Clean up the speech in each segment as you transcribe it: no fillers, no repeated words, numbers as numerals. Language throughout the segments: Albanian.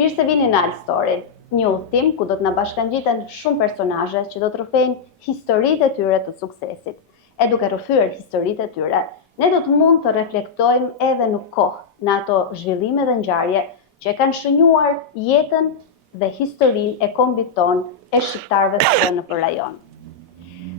Mirë se vini në All Story, një udhtim ku do të na bashkangjiten shumë personazhe që do të rrëfejnë historitë e tyre të suksesit. E duke rrëfyer historitë e tyre, ne do të mund të reflektojmë edhe në kohë në ato zhvillime dhe ngjarje që kanë shënjuar jetën dhe historinë e kombit ton e shqiptarëve të në për rajon.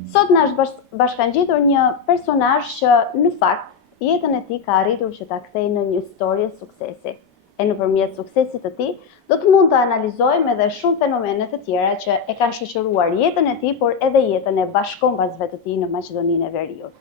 Sot na është bashkangjitur një personazh që në fakt jetën e tij ka arritur që ta kthejë në një histori suksesi. E nëpërmjet suksesit të tij, do të mund të analizojmë edhe shumë fenomene të tjera që e kanë shoqëruar jetën e tij, por edhe jetën e bashkombësve të tij në Maqedoninë e Veriut.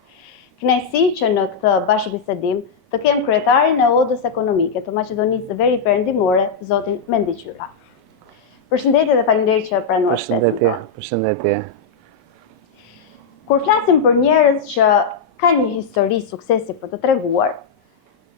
Kënaqësi që në këtë bashkëbisedim të kem kryetarin e Odës Ekonomike të Maqedonisë së Veri Perëndimore, zotin Mendi Qyra. Përshëndetje dhe faleminderit që pranuar ftesën. Përshëndetje. Kur flasim për njerëz që kanë një histori suksesi për të treguar,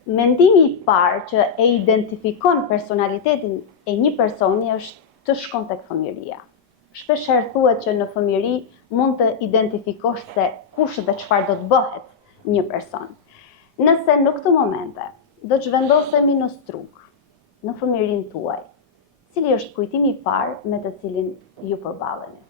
mendimi i parë që e identifikon personalitetin e një personi është të shkon tek fëmijëria. Shpeshherë thuhet që në fëmijëri mund të identifikosh se kush dhe çfarë do të bëhet një person. Nëse në këtë momente do të zhvendosemi në strug, në fëmijërinë tuaj, cili është kujtimi i parë me të cilin ju përballeni?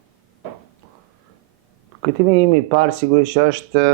Kujtimi im i parë sigurisht është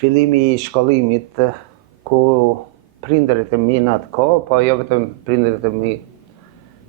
fillimi i shkollimit, ku prindërit e mi në atë kohë, po jo vetëm prindërit e mi,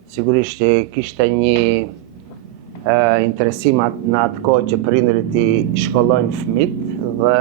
sigurisht që kishte një interesim në atë kohë që prindërit i shkollojnë fëmijët, dhe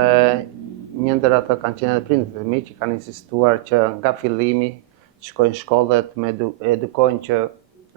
një ndër ato kanë qenë edhe prindërit e mi që kanë insistuar që nga fillimi të shkojnë shkollë dhe të më edukojnë që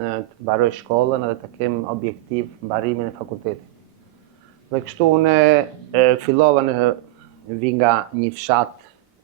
të mbaroj shkollën edhe të kem objektiv mbarimin e fakultetit. Dhe kështu unë fillova në vi nga një fshat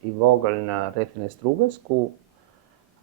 i vogël në rrethin e Strugës, ku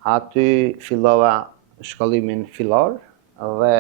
aty fillova shkollimin fillor dhe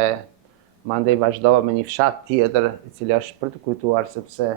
mandej vazhdova me një fshat tjetër, i cili është për të kujtuar sepse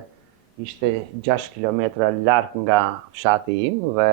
ishte 6 kilometra larg nga fshati im, dhe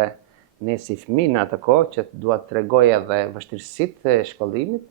ne si fëmijë në atë kohë që dua të tregoj edhe vështirësitë e shkollimit,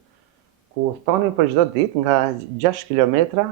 ku thonin për çdo ditë nga 6 kilometra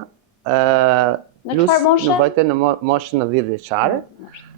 plus në vajte në moshën e 10 vjeçare,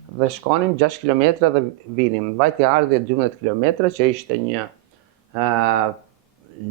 dhe shkonim 6 kilometra dhe vinim. Vajti ardhje 12 kilometra, që ishte një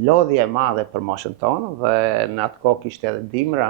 lodhje e madhe për moshën tonë, dhe në atë kohë kishte edhe dimra.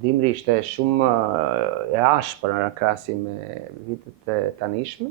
Dimri ishte shumë e ashpër në krahasim me vitet e tanishme.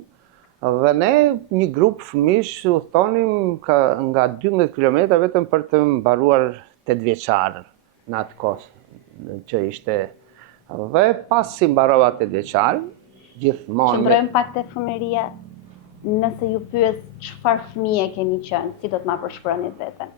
Dhe ne, një grup fëmijësh, u thonim nga 12 kilometra vetëm për të mbaruar 8 vjeçarën në atë kohë që ishte. Dhe pas si mbarova 8 vjeçarën, gjithmonë. Qëndrojmë pak te fëmijëria, nëse ju pyes çfarë fëmije keni qenë, si do të ma përshkruanit veten?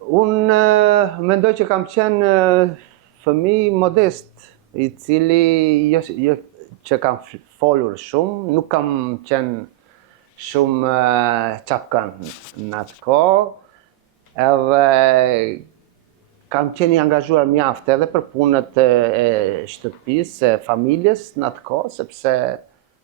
Unë mendoj që kam qenë fëmijë modest, i cili jo që kam folur shumë, nuk kam qenë shumë çapkën në atë kohë, edhe kam qenë i angazhuar mjaft edhe për punët e shtëpisë, e familjes në atë kohë, sepse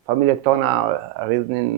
familjet tona rridhnin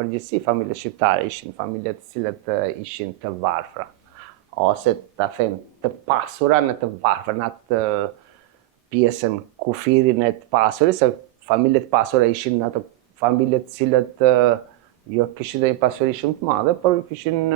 përgjithësi familje shqiptare, ishin familjet të cilët ishin të varfra, ose ta them të pasura në të varfër, në atë pjesën kufirin e të pasurit, se familjet pasura ishin në ato familjet të cilët jo kishin dhe një pasuri shumë të madhe, por kishin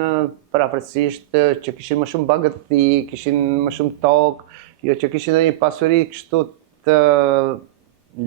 parafërsisht që kishin më shumë bagëti, kishin më shumë tokë, jo që kishin dhe një pasuri kështu të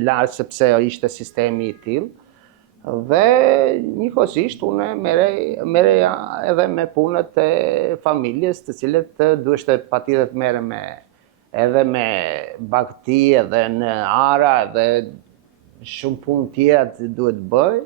lartë, sepse ishte sistemi i tillë. Dhe njëkohësisht unë merreja edhe me punët e familjes, të cilët duheshte patjetër të merrem edhe me bagëti, edhe në ara, edhe shumë punë tjera që duhet bëj.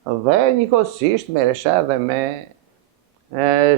Dhe njëkohësisht merresha edhe me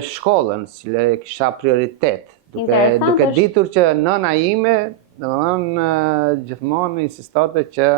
shkollën, cile kisha prioritet, duke ditur që nëna ime, gjithmonë insistonte që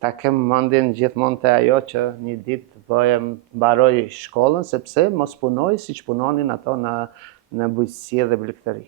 ta kem mendjen gjithmonë te ajo që një ditë mbaroj shkollën, sepse mos punoj siç punonin ato në bujqësi dhe blegtëri.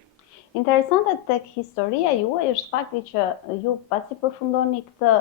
Interesante tek historia juaj është fakti që ju pasi përfundoni këtë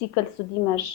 cikël studimesh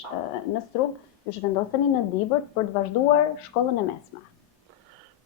në Strugë, ju zhvendoseni në Dibër për të vazhduar shkollën e mesme.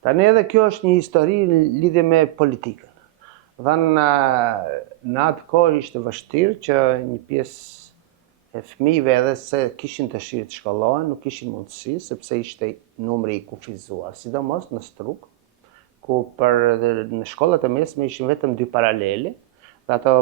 Tani edhe kjo është një histori në lidhje me politikën. Dhe në atë kohë ishte vështirë që një pjesë e fëmijëve edhe se kishin dëshirë të shkollohen, nuk kishin mundësi, sepse ishte numri i kufizuar, sidomos në Struk, ku në shkollat e mesme ishin vetëm 2 paralele, dhe ato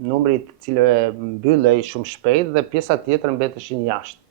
numri të cilëve mbyllej shumë shpejt dhe pjesa tjetër mbeteshin jashtë.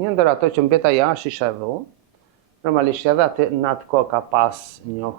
Një ndër ato që mbeta jashtë isha edhe unë, normalisht edhe në atë kohë ka pas një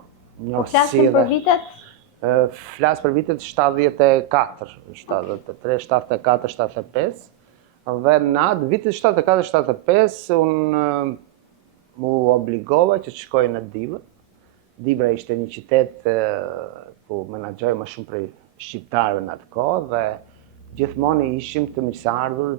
Flasim për vitet? Flas për vitet 74, 73, 74, 75, dhe në atë vitet 74-75 unë mu obligova që të shkoj në Dibër. Dibra ishte një qytet ku menaxhoj më shumë prej shqiptarëve në atë kohë dhe gjithmonë ishim të mirëseardhur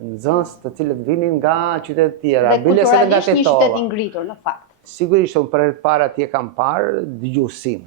nxënës të cilët vinin nga qytetet tjera. Dhe kulturalisht një qytet i ngritur në fakt. Sigurisht, unë për herë para atje kam parë dëgjuesin,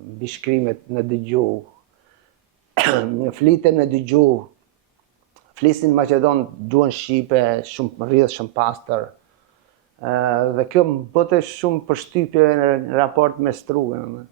mbi shkrimet në dëgju, në flitën në dëgju, flisin maqedon, gjuhën shqipe, shumë rrjedh shumë pastër. Dhe kjo më bëte shumë përshtypje në raport me Strugën.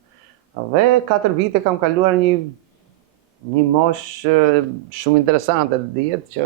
Dhe 4 vite kam kaluar një mosh shumë interesante të dihet që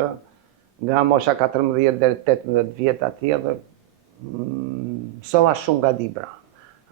nga mosha 14 deri 18 vjet atje dhe mësova shumë nga Dibra.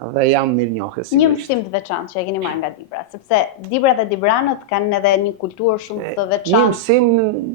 Dhe jam mirënjohës. Një mësim të veçantë që e keni marrë nga Dibra, sepse Dibra dhe Dibranët kanë edhe një kulturë shumë të veçantë. Një mësim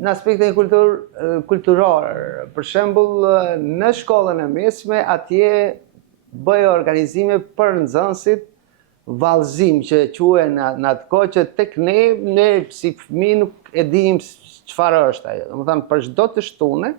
në aspektin kulturor. Për shembull, në shkollën e mesme atje bëj organizime për nxënësit vallëzim që quhen në atë kohë që tek ne si fëmijë nuk e dinim çfarë është ajo. Domethënë për çdo të shtune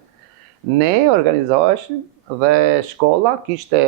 ne organizoheshim dhe shkolla kishte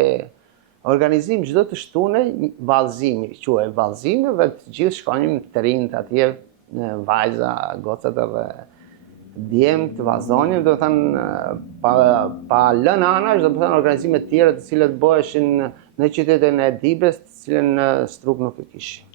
organizim çdo të shtune vallëzimi, quhej vallëzime dhe të gjithë shkonim të rinjt atje, vajza, gocat edhe djemt, vallëzonim, do të thënë pa lënë anash, do të thënë organizime të tjera të cilët bëheshin në qytetin e Dibrës, të cilën në Struk nuk e kishin.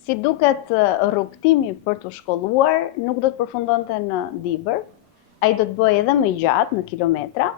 Si duket rrugtimi për të shkolluar, nuk do të përfundonte në Dibër, ai do të bëhej edhe më i gjatë në kilometra.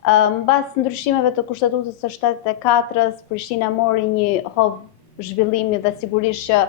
Mbas ndryshimeve të kushtetuesës së 74-s, Prishtina mori një hov zhvillimi dhe sigurisht që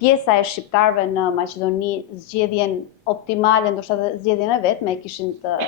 pjesa e shqiptarëve në Maqedoni zgjedhjen optimale, ndoshta edhe zgjedhjen e vetme e kishin të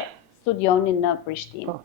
studionin në Prishtinë.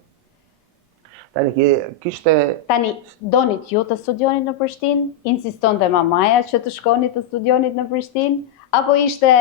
Tani, donit ju të studionit në Prishtinë? Insistonte mamaja që të shkonit të studionit në Prishtinë? Apo ishte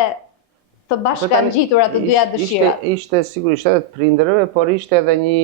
të bashkangjitura të dyja dëshirat? Ishte sigurisht edhe të prindërve, por ishte edhe një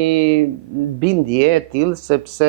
bindje e tillë, sepse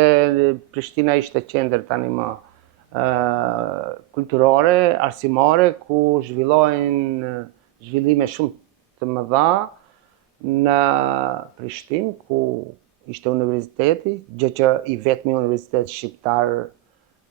Prishtina ishte qendër tani më kulturore, arsimore, ku zhvillohen zhvillime shumë të mëdha në Prishtinë, ku ishte universiteti, gjë që i vetmi universitet shqiptar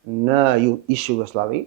në ish Jugosllavi.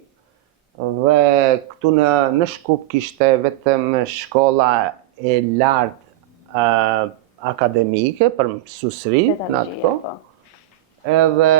Dhe këtu në Shkup kishte vetëm shkolla e lartë akademike për mësuesri në atë kohë. Edhe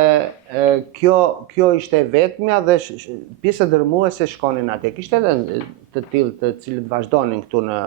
kjo ishte vetmja dhe pjesë dërmuese shkonin atje. Kishte edhe të tillë të cilët vazhdonin këtu në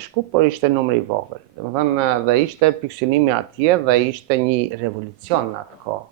Shkup, por ishte numri i vogël. Domethënë dhe ishte pikëqëndrimi atje dhe ishte një revolucion në atë kohë.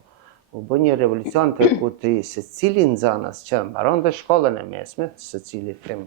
U bë një revolucion të ku secili nxënës që mbaronte shkollën e mesme, secili them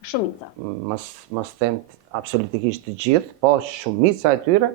shumica. Mos them absolutikisht të gjithë, po shumica e tyre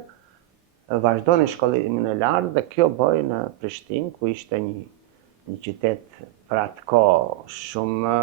vazhdonin shkollimin e lartë dhe kjo bëi në Prishtinë, ku ishte një qytet për atë kohë shumë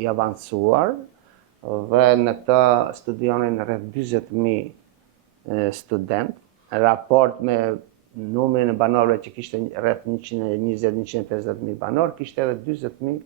i avancuar dhe në të studionin rreth 40.000 student, raport me numrin e banorëve që kishte rreth 120-150.000 banor, kishte edhe 40.000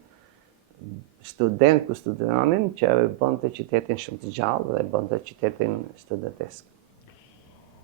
student ku studionin që bënte qytetin shumë të gjallë dhe bënte qytetin studentesk.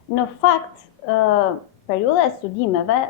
Në fakt, periudha e studimeve,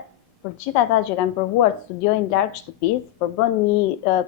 për gjithë ata që kanë provuar të studiojnë larg shtëpisë, përbën një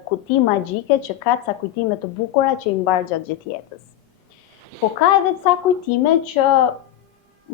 kuti magjike që ka ca kujtime të bukura që i mbar gjatë gjithë jetës. Po ka edhe ca kujtime që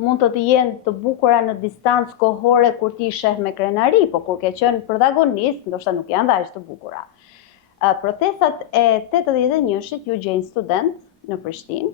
mund të jenë të bukura në distancë kohore kur ti sheh me krenari, po kur ke qenë protagonist, ndoshta nuk janë aq të bukura. Protestat e 81-shit ju gjejnë student në Prishtinë,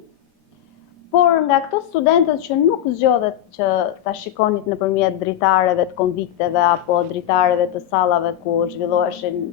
por nga këto studentët që nuk zgjodhet që ta shikonit nëpërmjet dritareve të konvikteve apo dritareve të sallave ku zhvilloheshin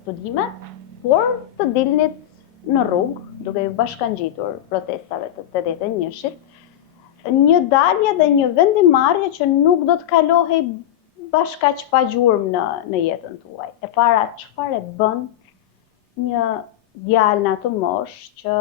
studime, por të dilnit në rrugë, duke ju bashkangjitur protestave të 81-shit, një dalje dhe një vendimarrje që nuk do të kalohej bashkaq pa gjurmë në jetën tuaj. E para, çfarë bën një djalë në atë moshë që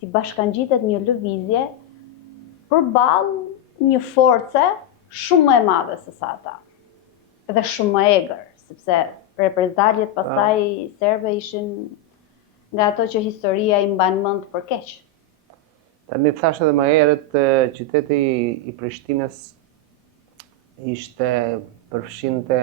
t'i bashkangjitet një lëvizje përballë një force shumë më e madhe se sa ata. Dhe shumë më egër, sepse reprezaljet pastaj serbe ishin nga ato që historia i mban mend për keq. Tani thash edhe më herët, qyteti i Prishtinës ishte përfshinte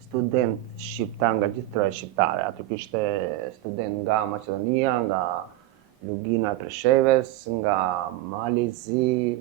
student shqiptar nga gjithë troja shqiptare. Aty kishte student nga Maqedonia, nga Lugina e Presheves, nga Malizi,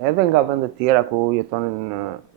edhe nga vende tjera ku jetonin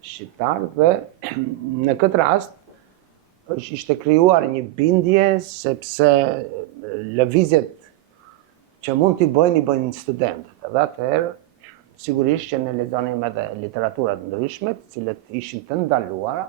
shqiptar, dhe në këtë rast ishte krijuar një bindje sepse lëvizjet që mund t'i bëjnë studentët. Edhe atëherë, sigurisht që ne lexonim edhe literatura të ndryshme, të cilët ishin të ndaluara,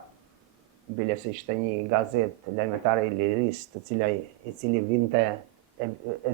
bile se ishte një gazetë lajmëtare i Lirisë, e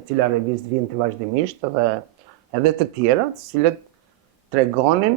cila revistë vinte vazhdimisht, dhe edhe të tjera, të cilët tregonin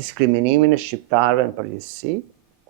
diskriminimin e shqiptarëve në përgjithësi,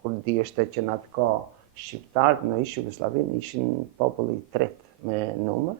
kur diheshte që në atë kohë shqiptarët në ish Jugosllavinë ishin populli i tretë me numër,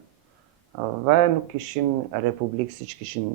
dhe nuk kishin republikë siç kishin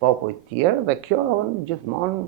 popujt tjerë, dhe kjo gjithmonë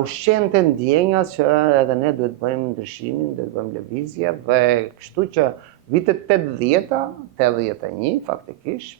ushqente ndjenjat që edhe ne duhet bëjmë ndryshimin, duhet bëjmë lëvizje, dhe kështu që vitet 81 faktikisht,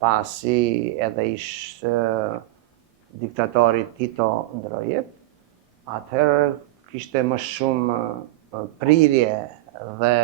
pasi edhe ish diktatori Tito ndroi, atëherë kishte më shumë prirje dhe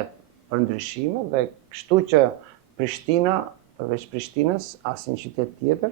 për ndryshime, dhe kështu që Prishtina, përveç Prishtinës, asnjë qytet tjetër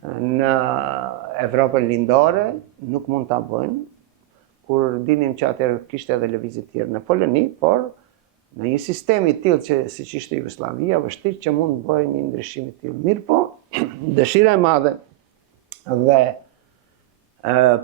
në Evropën lindore nuk mund ta bëjnë, kur dinim që atëherë kishte edhe lëvizje të tjera në Poloni, por në një sistem i tillë që siç ishte Jugosllavia, vështirë që mund të bëjë një ndryshim i tillë. Mirë po, dëshira e madhe dhe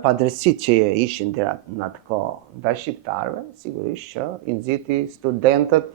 padrejtësitë që ishin në atë kohë ndaj shqiptarëve, sigurisht që i nxiti studentët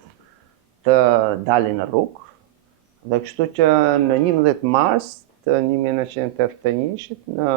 të dalin në rrugë, dhe kështu që në 11 mars të 1981, në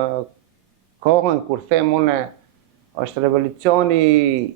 kohën kur them unë është revolucioni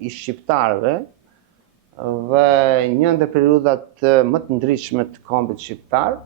i shqiptarëve, dhe një ndër periudhat më të ndritshme të kombit shqiptar,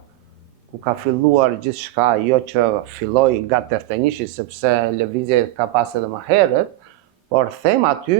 ku ka filluar gjithçka, jo që filloi nga 81, sepse lëvizja ka pas edhe më herët, por them aty,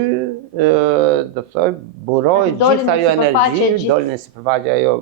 do thoj, buroi gjithë ajo energji, doli në sipërfaqe ajo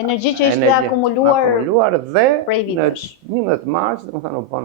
energji që ishte akumuluar dhe prej në vitesh. 11 mars, domethënë u bën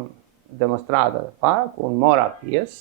demonstratat e para, ku unë mora pjesë,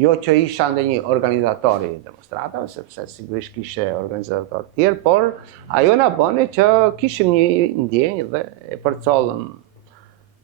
jo që isha ndonjë organizator i demonstratave, sepse sigurisht kishte organizator të tjerë, por ajo na bëni që kishim një ndjenjë dhe e përcollëm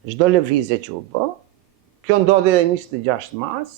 çdo lëvizje që u bë. Kjo ndodhi edhe 26 mars,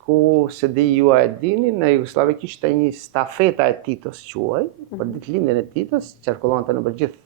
ku se di ju e dini, në Jugosllavi kishte një stafeta e Titos quaj, për ditëlindjen e Titos, qarkullonte nëpër gjithë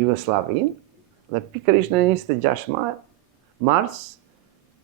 Jugosllavinë, dhe pikërisht në 26 mars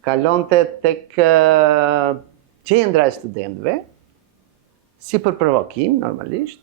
kalonte tek qendra e studentëve, si për provokim normalisht,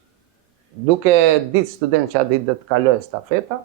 duke ditë student që atë ditë do të kalojë stafeta,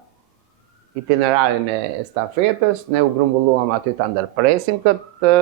itinerarin e stafetës, ne u grumbulluam aty ta ndërpresim këtë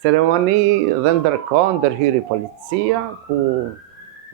ceremoni, dhe ndërkohë ndërhyri policia, ku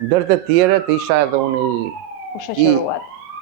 ndër të tjerët isha edhe unë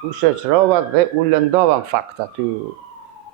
u shoqërova dhe u lëndova në fakt aty,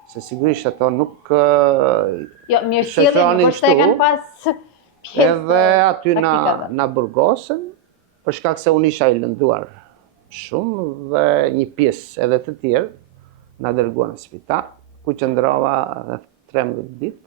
se sigurisht ato nuk jo, mirësjelljen por se kanë pas pjesë. Edhe aty na burgosën, për shkak se unë isha i lënduar shumë, dhe një pjesë edhe të tjerë na dërguan në spital, ku qëndrova rreth 13 ditë.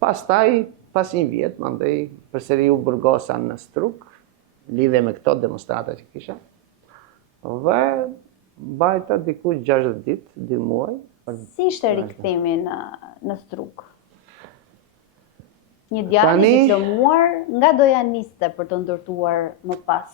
Pastaj, pas një vjet, mandej përsëri u burgosa në Struk, lidhe me këto demonstrata që kisha, dhe mbajta diku 60 ditë, 2 muaj. Si ishte rikthimi në Struk? Një djalë i diplomuar, nga doja niste për të ndërtuar më pas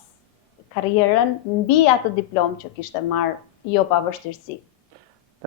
karrierën mbi atë diplomë që kishte marrë jo pa vështirësi?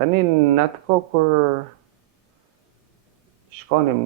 Tani në atë kohë kur shkonim,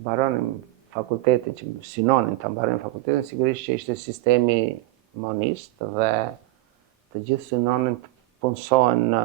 mbaronim fakultetin, që synonin ta mbarojmë fakultetin, sigurisht që ishte sistemi monist dhe të gjithë synonin të punësohen në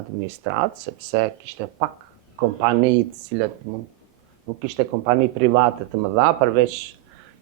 administratë, sepse kishte pak kompani të cilat nuk kishte kompani private të mëdha, përveç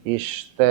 ishte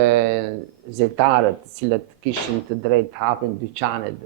zyrtarët të cilët kishin të drejtë të hapin dyqanet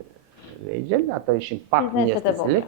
vegjël, ato ishin pak njerëz të cilët.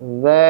Dhe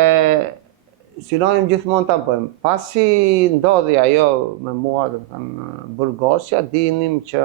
synonim gjithmonë ta bëjmë. Pasi ndodhi ajo me mua, do të thënë burgosja, dinim që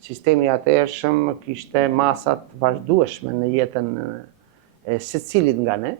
sistemi i atëhershëm kishte masa të vazhdueshme në jetën e secilit nga ne,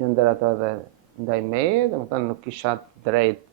një ndër ato edhe ndaj meje, do të thënë nuk kisha drejt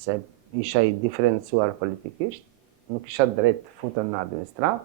se isha i diferencuar politikisht, nuk kisha drejt të futem në administratë,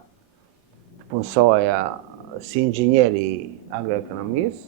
të punësoja si inxhinieri agroekonomisë.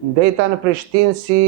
Ndeta në Prishtinë si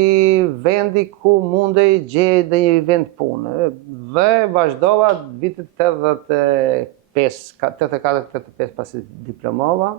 vendi ku mundej gjej dhe një vend pune dhe vazhdova vitet 84-85 pasi diplomova,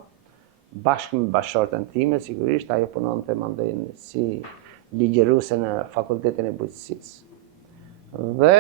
bashkë me bashkëshorten time, sigurisht, ajo punonte mandej si ligjeruese në Fakultetin e Bujqësisë. Dhe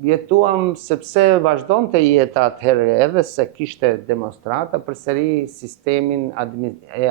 jetuam sepse vazhdonte jeta atëherë edhe se kishte demonstrata përsëri sistemin e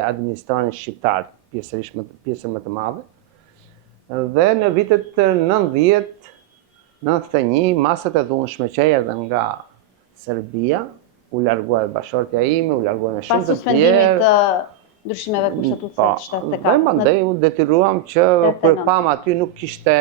administronin shqiptar, pjesën më të madhe. Dhe në vitet 90, 91, masat e dhunshme që erdhen nga Serbia, u largua bashkëshortja ime, u largua me shumë të tjerë. Pas suspendimit të ndryshimeve kushtetuese të 74. Dhe mandej u detyruam që përpam aty nuk kishte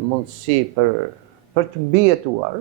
mundësi për të mbijetuar,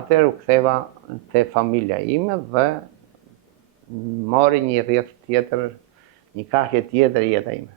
atëherë u ktheva te familja ime dhe mori një rrjetë tjetër, një kahje tjetër jeta ime.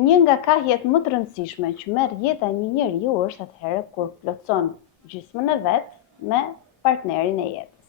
Një nga kahjet më të rëndësishme që merr jeta e një njeriu është atëherë kur plotson gjysmën e vet me partnerin e jetës.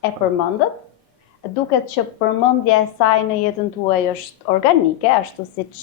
E përmendët? Duket që përmendja e saj në jetën tuaj është organike, ashtu siç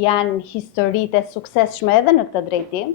janë historitë e suksesshme edhe në këtë drejtim.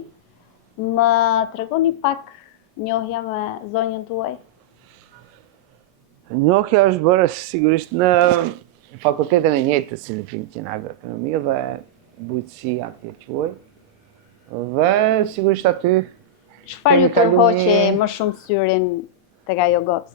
Më tregoni pak njohja me zonjën tuaj? Njohja është bërë sigurisht në fakultetin e njëjtë të cilëfin që në agroekonomi dhe bujqësi atje quaj. Dhe sigurisht aty çfarë ju tërhoqi më shumë syrin tek ajo gocë,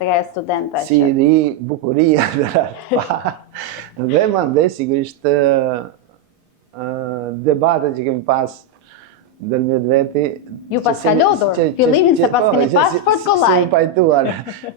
tek ajo studente? Si ri, bukuria dhe mandej sigurisht debatet që kemi pas ndërmjet veti. Ju pas ka lodhur, fillimin se pas keni pas fort kollaj. Si pajtuar,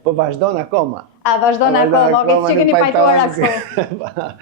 po vazhdon akoma. A vazhdon akoma, që keni pajtuar akoma.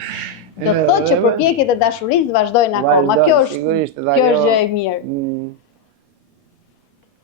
Do të thotë që përpjekjet e dashurisë vazhdojnë akoma. Kjo është gjë e mirë.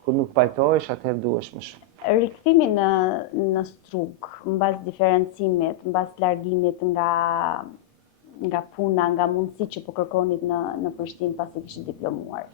Kur nuk pajtohesh, atëherë duhesh më shumë. Rikthimi në strug, mbas diferencimit, mbas largimit nga puna, nga mundësi që po kërkonit në Prishtinë pasi kishit diplomuar.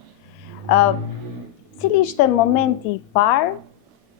Cili ishte momenti i parë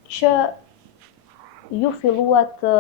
që ju filluat të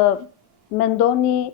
mendoni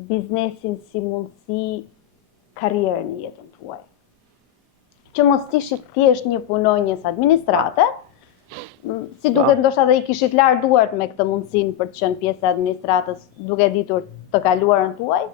biznesin si mundësi karrierë në jetën tuaj? Që mos t'ishit thjesht një punonjës administrate, si duket ndoshta dhe i kishit larë duart me këtë mundësinë për të qenë pjesë e administratës, duke ditur të kaluarën tuaj,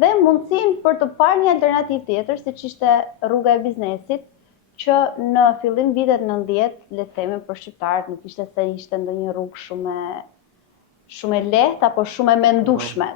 dhe mundësinë për të parë një alternativë tjetër, siç ishte rruga e biznesit, që në fillim vitet 90, le të themi për shqiptarët, nuk ishte se ishte ndonjë rrugë shumë e lehtë apo shumë e mendueshme.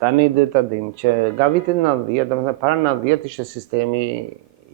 Tani dhe të dim që nga vitit 90, domethënë para 90 ishte sistemi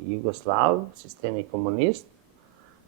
jugoslav, sistemi komunist,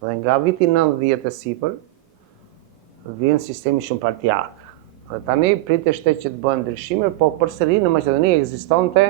dhe nga viti 90 e sipër vjen sistemi shumëpartiak. Dhe tani priteshte që të bëhen ndryshime, po përsëri në Maqedoni ekzistonte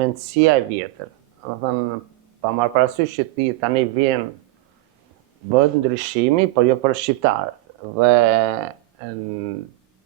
mendësia e vjetër. Domethënë pa marrë parasysh që tani bëhet ndryshimi, por jo për shqiptarët. Dhe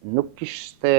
nuk kishte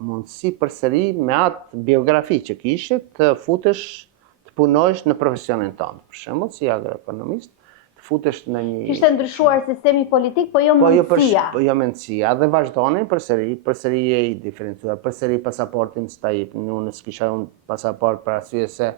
mundësi përsëri me atë biografi që kishe të futesh, të punojsh në profesionin tonë. Për shembull, si agroekonomist, të futesh në një... Kishte ndryshuar sistemi politik, po jo mundësia. Po jo mundësia, dhe vazhdonin përsëri e i diferencuar, përsëri pasaportin s'ta jep, unë s'kisha unë pasaport për arsye se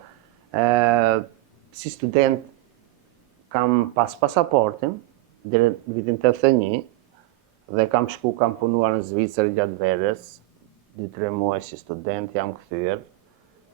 si student kam pas pasaportin deri në vitin 81 dhe kam punuar në Zvicër gjatë verës, 2-3 muaj si student jam kthyer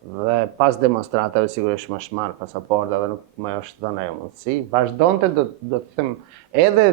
dhe pas demonstratave sigurisht më shmarr pasaporta dhe nuk më është dhënë ajo mundësi. Vazhdonte do të them edhe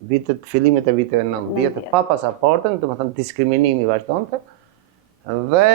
vitet fillimet e viteve 90 pa pasaportën, domethënë diskriminimi vazhdonte. Dhe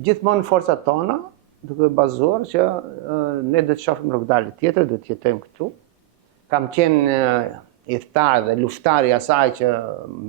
gjithmonë forcat tona duke bazuar që ne do të shohim rrugdalë tjetër, do të jetojmë këtu. Kam qenë idhtar dhe luftar i asaj që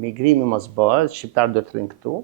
migrimi mos bëhet, shqiptarët do të rrinë këtu,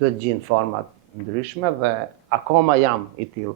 do të gjejnë format ndryshme dhe akoma jam i tillë.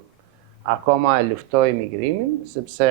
Akoma e luftoj migrimin sepse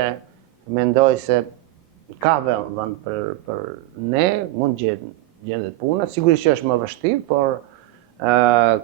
mendoj se ka vend për ne, mund gjendet puna. Sigurisht që është më vështirë, por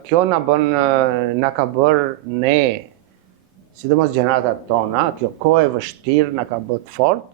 kjo na ka bërë ne, sidomos gjeneratat tona, kjo kohë e vështirë na ka bërë të fortë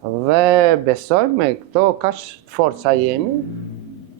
dhe besoj me këto kaq të fortë sa jemi,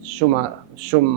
shumë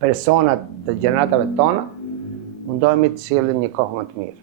personat të gjeneratave tona, mundohemi të sillim një kohë më të mirë.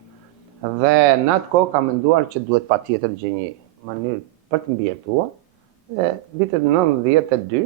Dhe në atë kohë kam menduar që duhet patjetër të gjej një mënyrë për të mbijetuar. Dhe vitet 92,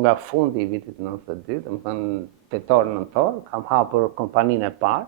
nga fundi i vitit 92, domethënë tetor-nëntor, kam hapur kompaninë e parë,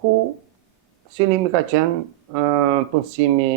ku synimi ka qenë punësimi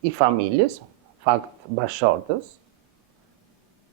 i familjes, fakt bashkëshortës,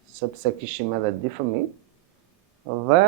sepse kishim edhe 2 fëmijë, dhe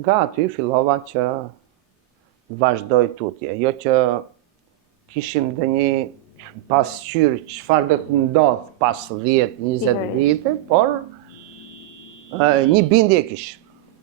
nga aty fillova që vazhdoj tutje. Jo që kishim dhe një pasqyrë çfarë do të ndodh pas 10-20 vite, por një bindje kish.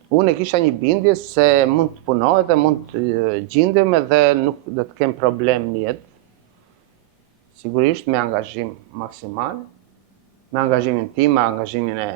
Unë e kisha një bindje se mund të punohet dhe mund të gjindem edhe nuk do të kem problem në jetë. Sigurisht me angazhim maksimal, me angazhimin tim, me angazhimin e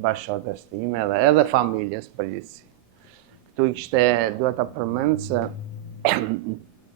bashkëshortes time dhe edhe familjes përgjithësi. Këtu i kishte duhet ta përmend se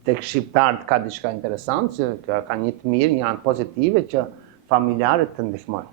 tek shqiptarët ka diçka interesante, që ka një të mirë, një anë pozitive që familjarët të ndihmojnë.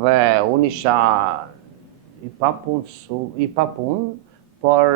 Dhe unë isha i papunë, por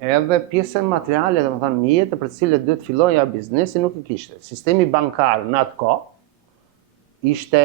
edhe pjesën materiale, domethënë mjete për të cilët duhet filloja biznesi nuk e kishte. Sistemi bankar në atë kohë ishte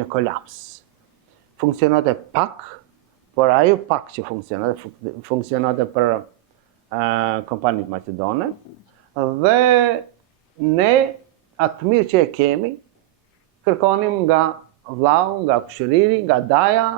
në kolaps. Funksiononte pak, por ajo pak që funksiononte për kompanitë maqedone, dhe ne atë mirë që e kemi, kërkonim nga vllau, nga kushëriri, nga daja,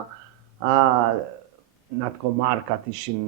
në atë kohë markat ishin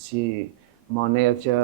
si monedë që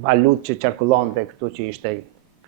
valutë që qarkullonte këtu që ishte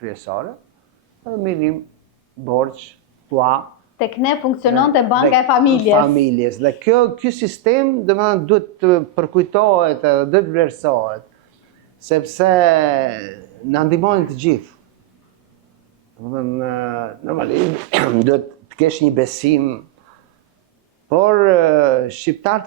kryesore, dhe minim borxh, tua. Tek ne funksiononte banka e familjes. Dhe ky sistem domethënë duhet të përkujtohet edhe duhet vlerësohet, sepse na ndihmonin të gjithë. Domethënë normalisht duhet të kesh një besim, por shqiptarët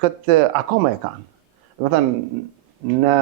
këtë akoma e kanë. Domethënë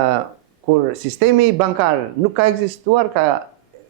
kur sistemi bankar nuk ka ekzistuar, ka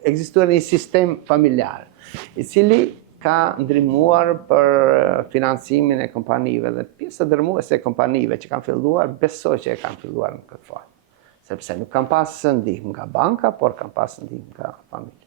ekzistuar një sistem familjar, i cili ka ndihmuar për financimin e kompanive dhe pjesë dërmuese e kompanive që kanë filluar, besoj që e kanë filluar në këtë formë. Sepse nuk kanë pas ndihmë nga banka, por kanë pas ndihmë nga familja.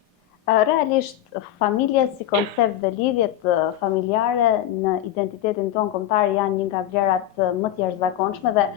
Realisht, familja si koncept dhe lidhjet familjare në identitetin tonë kombëtar janë një nga vlerat më të jashtëzakonshme dhe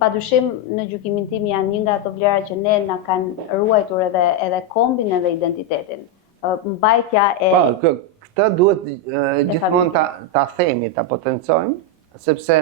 padyshim në gjykimin tim janë një nga ato vlera që ne na kanë ruajtur edhe kombin edhe identitetin. Mbajtja e... Këtë duhet gjithmonë ta themi, ta potencojmë, sepse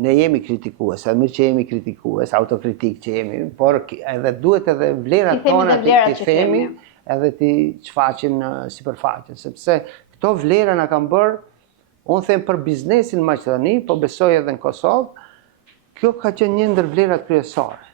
ne jemi kritikues, mirë që jemi kritikues, autokritik që jemi, por edhe duhet edhe vlerat tona të themi, edhe të shfaqim në sipërfaqe, sepse këto vlera na kanë bërë, unë them për biznesin në Maqedoni, po besoj edhe në Kosovë, kjo ka qenë një ndër vlerat kryesore,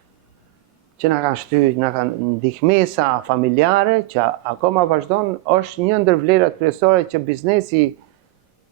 që na kanë shtyr, na kanë ndihmesa familjare, që akoma vazhdon, është një ndër vlerat kryesore që biznesi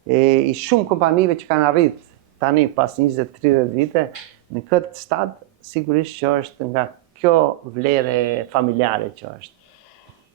i shumë kompanive që kanë arrit tani pas 20-30 vite, në këtë stad, sigurisht që është nga kjo vlere familjare që është.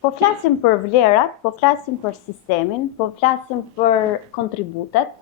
Po flasim për vlerat, po flasim për sistemin, po flasim për kontributet,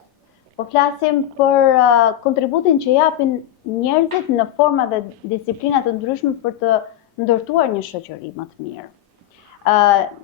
po flasim për kontributin që japin njerëzit në forma dhe disiplinat të ndryshme për të ndërtuar një shoqëri më të mirë.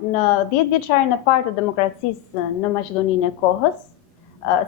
Në 10 vjeçarin e parë të demokracisë në Maqedoninë e kohës,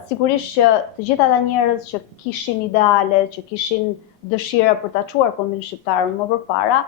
Sigurisht që të gjitha ata njerëz që kishin ideale, që kishin dëshira për ta çuar kombin shqiptar më përpara,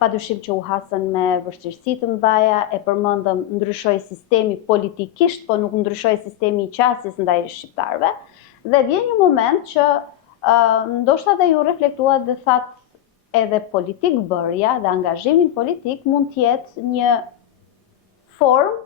padyshim që u hasën me vështirësi të mëdha, e përmendëm, ndryshoi sistemi politikisht, po nuk ndryshoi sistemi i qasjes ndaj shqiptarëve. Dhe vjen një moment që ndoshta dhe ju reflektuat dhe thatë edhe politik bërja dhe angazhimin politik mund të jetë një formë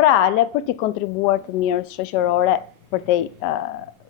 reale për t'i kontribuar të mirës shoqërore për te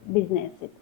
biznesit.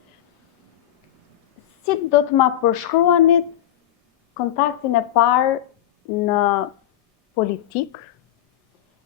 Si do të ma përshkruanit kontaktin e parë në politik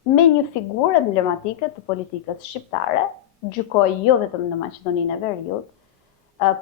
me një figurë emblematike të politikës shqiptare, gjykoj jo vetëm në Maqedoninë e Veriut,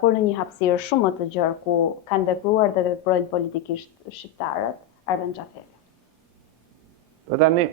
por në një hapësirë shumë më të gjerë ku kanë vepruar dhe veprojnë politikisht shqiptarët, Arben Xhaferi. Po tani,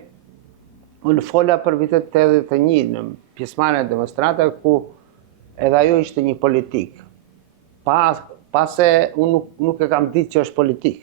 unë fola për vitet 81 në pjesëmarrje në demonstrata ku edhe ajo ishte një politik. Pase unë nuk e kam ditë që është politik.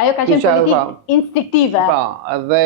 Ajo ka qenë politik instinktive. Pa, dhe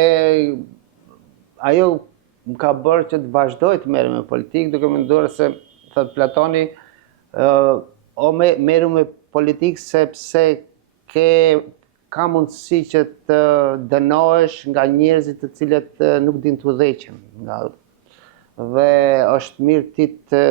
ajo më ka bërë që të vazhdoj të merrem me politikë, duke menduar se, thot Platoni, o merru me politikë sepse ka mundësi që të dënohesh nga njerëzit të cilët nuk din të udhëheqen. Dhe është mirë ti të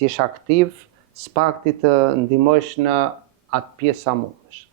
jesh aktiv, s'pakti të ndihmosh në atë pjesë sa mundesh.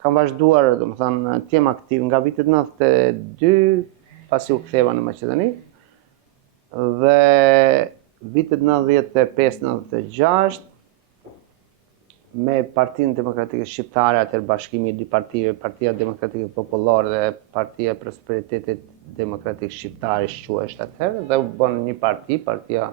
Kam vazhduar, domethënë, të jem aktiv nga vitet 92, pasi u ktheva në Maqedoni, dhe vitet 95-96 me Partinë Demokratike Shqiptare, atëherë bashkimi i dy partive, Partia Demokratike Popullore dhe Partia e Prosperitetit Demokratik Shqiptar quhej atëherë, dhe u bën një parti, Partia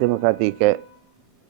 Demokratike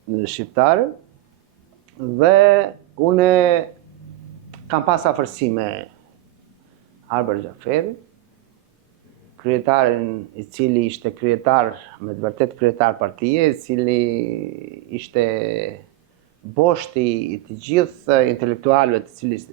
Shqiptare, dhe unë kam pas afërsi me Arben Xhaferi, kryetarin i cili ishte kryetar, me të vërtet kryetar partije, i cili ishte boshti i të gjithë intelektualëve të cilës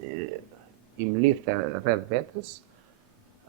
i mlidhte rreth vetes.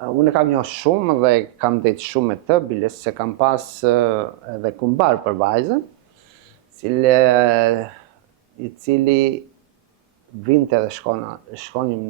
Unë kam njohur shumë dhe kam ndejt shumë me të, biles se kam pas edhe kumbar për vajzën, i cili vinte dhe shkonim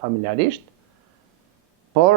familjarisht, por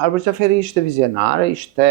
Arben Xhaferi ishte vizionar, ishte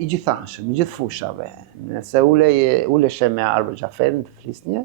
i gjithanshëm, i gjithë fushave. Nëse uleshe me Arben Xhaferin të flisnje,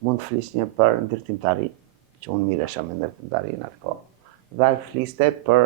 mund të flisnje për ndërtimtari, që unë miresha me ndërtimtari në atë kohë. Dhe ai fliste për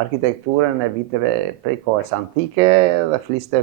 arkitekturën e viteve prej kohës antike dhe fliste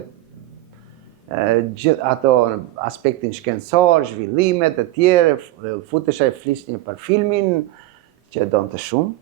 gjithë ato aspektin shkencor, zhvillimet e tjere, futesha e flisnje për filmin që donte shumë,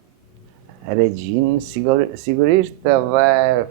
regjin sigurisht, dhe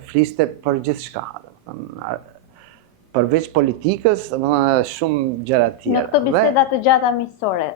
fliste për gjithçka. Përveç politikës, shumë gjëra tjera. Në këto biseda të gjata miqësore,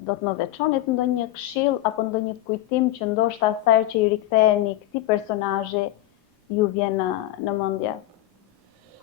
do të më veçonit ndonjë këshill apo ndonjë kujtim që ndoshta sa herë që i riktheheni këtij personazhi ju vjen në mendje?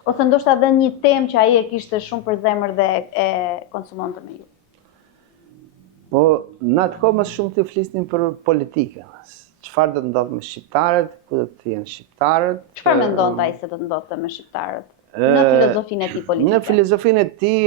Ose ndoshta edhe një temë që ai e kishte shumë për zemër dhe e konsumonte me ju? Po, në atë kohë më shumë të flisnin për politikën. Çfarë do të ndodhë me shqiptarët, ku do të jenë shqiptarët? Çfarë mendonte ai se do të ndodhte me shqiptarët? Në filozofinë e tij politike. Në filozofinë e tij,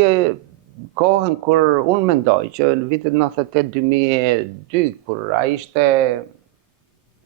kohën kur unë mendoj që në vitet 98-2002, kur ai ishte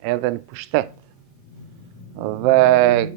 edhe në pushtet, dhe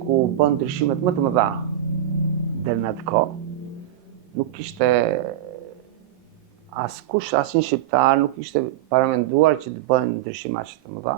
ku bën ndryshimet më të mëdha deri në atë kohë, nuk kishte askush, asnjë shqiptar nuk ishte paramenduar që të bëjnë ndryshime aq të mëdha.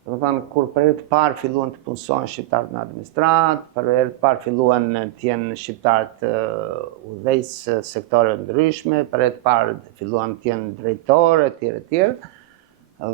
Domethënë, kur për herë të parë filluan të punësojnë shqiptarët në administratë, për herë të parë filluan të jenë shqiptarët udhëheqës sektoreve ndryshme, për herë të parë filluan të jenë drejtorë etj.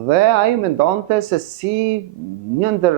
Dhe ai mendonte se si një ndër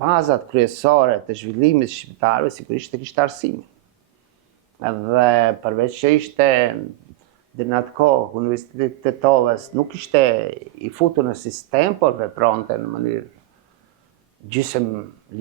bazat kryesore të zhvillimit të shqiptarëve sigurisht të kishte arsimin. Dhe përveç që ishte dhe në atë kohë, Universiteti Tetovës nuk ishte i futur në sistem, por vepronte në mënyrë gjysëm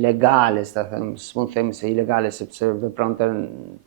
legale, s'mund të themi se ilegale, sepse vepronte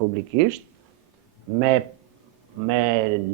publikisht, me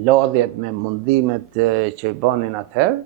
lodhjet, me mundimet që i bonin atëherë,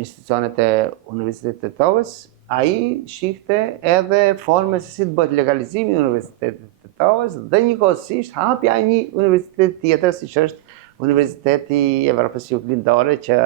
institucionet e Universitetit Tetovës, ai shihte edhe forme se si të bëhet legalizimi i Universitetit të Tavës dhe njëkohësisht hapja e një universitet tjetër, siç është Universiteti i Evropës Juglindore, që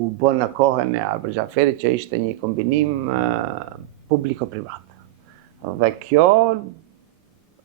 u bë në kohën e Albert Xhaferit, që ishte një kombinim publiko-privat. Dhe kjo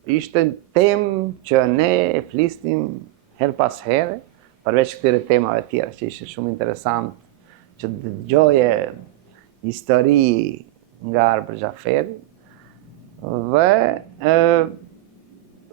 ishte temë që ne e flisnim her pas here, përveç këtyre temave tjera që ishte shumë interesant që të dëgjoje histori nga Albert Xhaferi. Dhe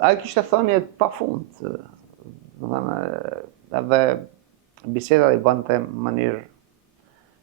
ai kishte thënie pafund. Edhe biseda i bënte në mënyrë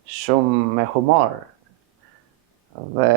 shumë me humor. Dhe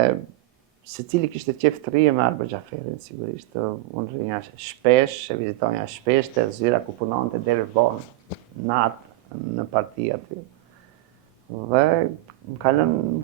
secili kishte qejf të rrije me Albert Xhaferin, sigurisht. Unë rrinja shpesh, e vizitonja shpesh te zyra ku punonte deri vonë natë në parti aty. Dhe më ka lënë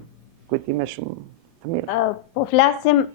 kujtime shumë të mira. Po flasim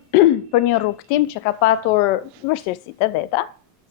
për një rrugtim që ka patur vështirësitë e veta,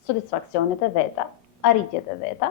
satisfaksionet e veta, arritjet e veta.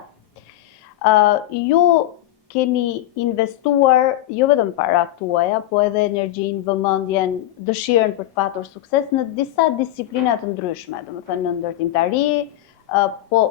Ju keni investuar jo vetëm parat tuaja, po edhe energjinë, vëmendjen, dëshirën për të patur sukses në disa disiplina të ndryshme, domethënë në ndërtimtari, po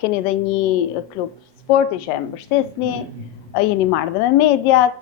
keni edhe një klub sporti që e mbështesni, jeni marrë dhe me mediat.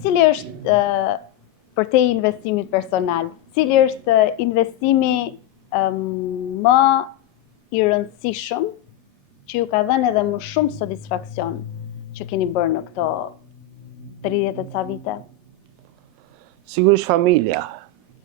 Cili është për te investimit personal? Cili është investimi më i rëndësishëm që ju ka dhënë edhe më shumë satisfaksion që keni bërë në këto 30 e ca vite? Sigurisht familja.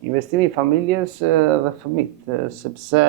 Investimi i familjes dhe fëmijët, sepse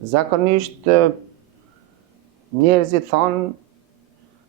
zakonisht njerëzit thonë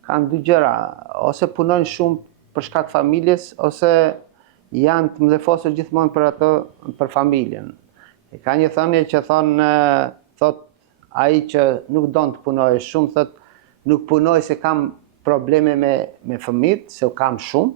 kanë dy gjëra, ose punojnë shumë për shkak familjes, ose janë të mlefosur gjithmonë për ato, për familjen. Ka një thënie që thot ai që nuk don të punojë shumë, thot nuk punoj se kam probleme me fëmijët, se u kam shumë.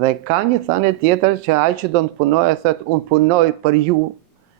Dhe ka një thënie tjetër që ai që don të punojë, thot unë punoj për ju,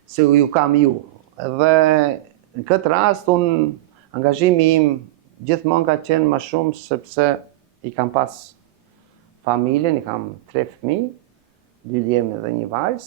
se ju kam ju. Dhe në këtë rast angazhimi im gjithmonë ka qenë më shumë sepse i kam pas familjen, i kam 3 fëmijë, 2 djemtë dhe 1 vajzë,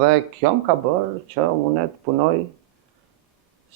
dhe kjo më ka bërë që unë të punoj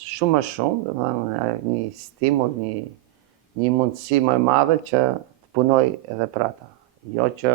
shumë më shumë, domethënë një stimul, një mundësi më e madhe që të punoj edhe për ata. Jo që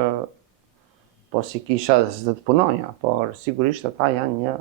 po si kisha s'do të punonja, por sigurisht ata janë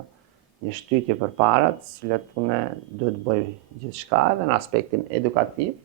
një shtytje përpara, të cilat unë duhet të bëj gjithçka edhe në aspektin edukativ,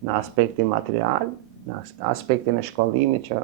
në aspektin material, në aspektin e shkollimit që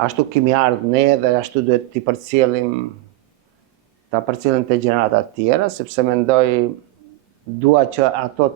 ashtu kemi ardhur ne dhe ashtu duhet t'i përcjellim te gjenerata të tjera, sepse mendoj dua që ato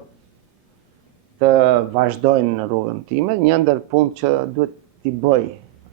të vazhdojnë në rrugën time, një ndër punë që duhet t'i bëj,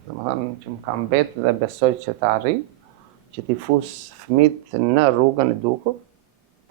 domethënë që më ka mbetë dhe besoj që të arrij, që t'i fus fëmijët në rrugën e duhur,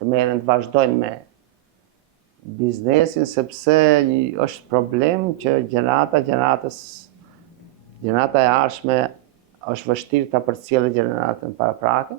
të merren të vazhdojnë me biznesin, sepse është problem që gjenerata e ardhshme është vështirë ta përcjellë gjeneratën paraprake.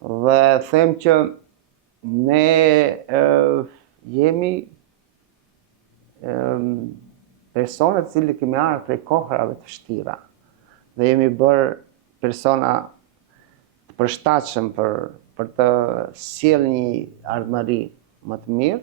Dhe them që ne jemi persona të cilët kemi ardhur prej kohërave të vështira dhe jemi bërë persona të përshtatshëm për të sjellë një ardhmëri më të mirë.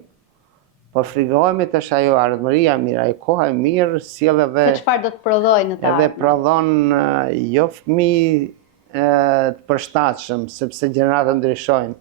Po frikojmë të është ajo ardhmëria mirë, ajo koha e mirë sjell edhe Se çfarë do të prodhojë në të ardhmen? Edhe prodhon jo fëmijë të përshtatshëm, sepse gjeneratët ndryshojnë.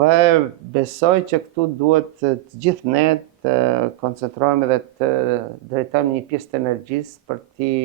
Dhe besoj që këtu duhet të gjithë ne të koncentrohemi dhe të drejtojmë një pjesë të energjisë për t'i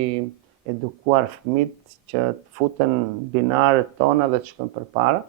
edukuar fëmijët që të futen binarët tona dhe të shkojnë përpara.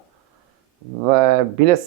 Dhe biles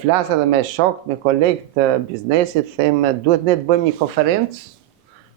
flas edhe me shokët, me kolegët të biznesit, them duhet ne të bëjmë një konferencë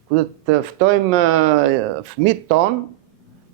ku të ftojmë fëmijët tonë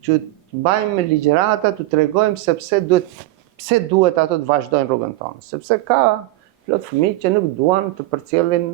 që të mbajmë ligjërata, të tregojmë pse duhet ato të vazhdojnë rrugën tonë, sepse ka plot fëmijë që nuk duan të përcjellin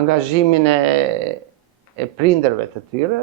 angazhimin e prindërve të tyre,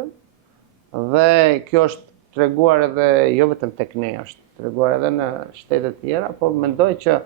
dhe kjo është treguar edhe jo vetëm tek ne, është treguar edhe në shtete tjera, por mendoj që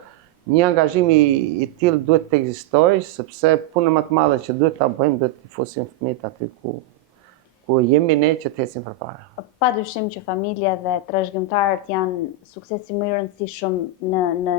një angazhim i tillë duhet të ekzistojë, sepse puna më të madhe që duhet ta bëjmë duhet të fusim fëmijët aty ku jemi ne që të ecim përpara. Padyshim që familja dhe trashëgimtarët janë suksesi më i rëndësishëm në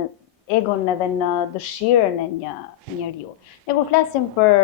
egon edhe në dëshirën e një njeriu. Ne kur flasim për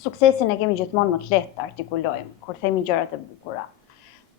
suksesin e kemi gjithmonë më të lehtë të artikulojmë kur themi gjërat e bukura.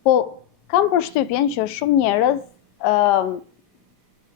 Po kam përshtypjen që shumë njerëz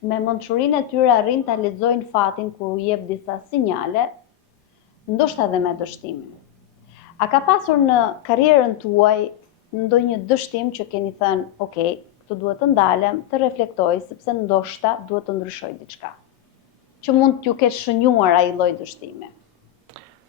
me mençurinë e tyre arrin ta lexojnë fatin kur u jep disa sinjale, ndoshta edhe me dështimin. A ka pasur në karrierën tuaj ndonjë dështim që keni thënë, ok, këtu duhet të ndalem, të reflektoj, sepse ndoshta duhet të ndryshoj diçka, që mund t'ju ketë shënjuar ai lloj dështimi?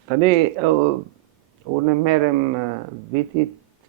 Tani, unë merrem viti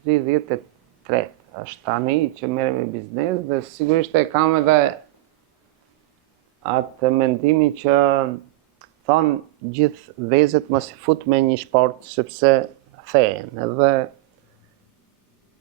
33, është tani që merrem me biznes dhe sigurisht e kam edhe atë mendimin që thonë gjithë vezët mos i fut me një sport sepse thehen edhe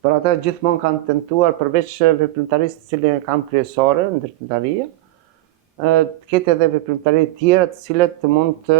për ata gjithmonë kanë tentuar përveç veprimtarisë të cilën e kanë kryesore ndërtimtaria, të ketë edhe veprimtari tjera të cilat mund të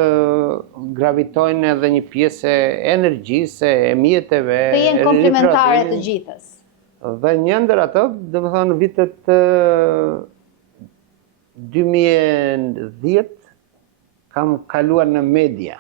gravitojnë edhe një pjesë e energjisë, e mjeteve, të jenë komplementare të gjithës. Dhe një ndër ato, domethënë vitet 2010 kam kaluar në media.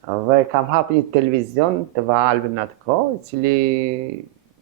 Dhe kam hapur një televizion të vogël në atë kohë, i cili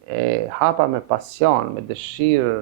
e hapa me pasion, me dëshirë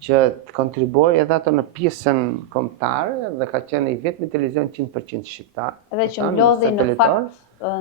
që të kontribuoj edhe ato në pjesën kombëtare dhe ka qenë i vetmi televizion 100% shqiptar. Edhe që mblodhi në fakt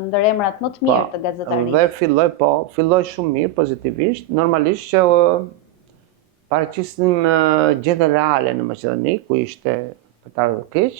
ndër emrat më të mirë të gazetarisë. Dhe filloi shumë mirë, pozitivisht, normalisht që paraqisnim gjendën reale në Maqedoni, ku ishte për të ardhur keq.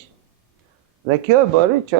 Dhe kjo e bëri që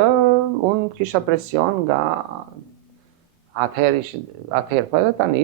unë kisha presion nga atëherë, po edhe tani,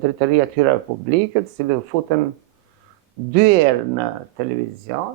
Drejtoria e Hyrjeve Publike, të cilët futen 2 herë në televizion,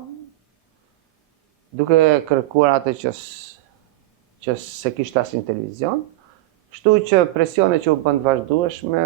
duke kërkuar atë që se kishte asnjë televizion. Kështu që presionet që u bën të vazhdueshme,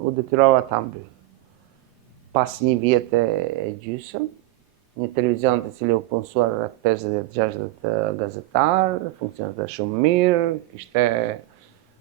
u detyrova ta mbyll. Pas 1 vjet e gjysmë, një televizion të cili u punësuar rreth 50-60 gazetar, funksionante shumë mirë, kishte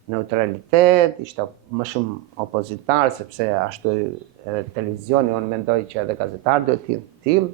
neutralitet, ishte më shumë opozitar, sepse ashtu edhe televizioni, unë mendoj që edhe gazetar duhet të jenë të tillë,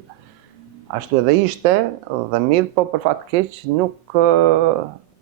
ashtu edhe ishte, dhe mirë, po për fat keq nuk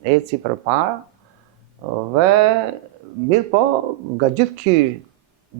eci përpara, dhe mirë po, nga gjithë ky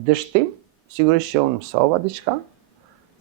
dështim, sigurisht që unë mësova diçka,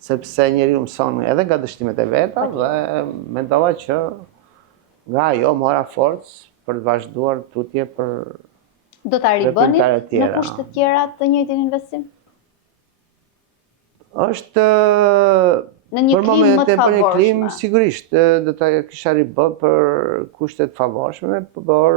sepse njeriu mëson edhe nga dështimet e veta dhe mendova që nga ajo mora forcë për të vazhduar tutje për do ta ribënit në kushte të tjera të njëjtin investim? Është në një klim më të favorshme. Klim sigurisht do ta kisha ribë për kushte të favorshme, por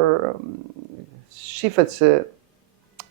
shifet se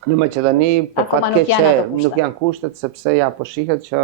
në Maqedoni për fat keq që nuk janë kushtet, sepse ja po shihet që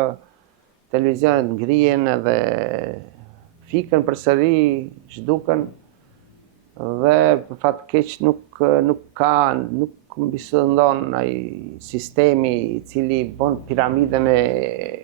televizionet ngrihen edhe fikën përsëri, zhduken dhe për fat keq nuk mbisëndon ai sistemi i cili bën piramidën e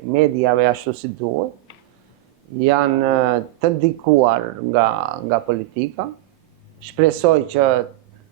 mediave ashtu si duhet. Janë të ndikuar nga politika. Shpresoj që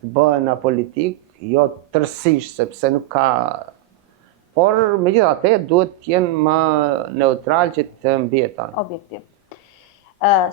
të bëhen apolitik, jo tërësisht sepse nuk ka. Por megjithatë duhet të jenë më neutral që të mbijetojnë. Objektiv.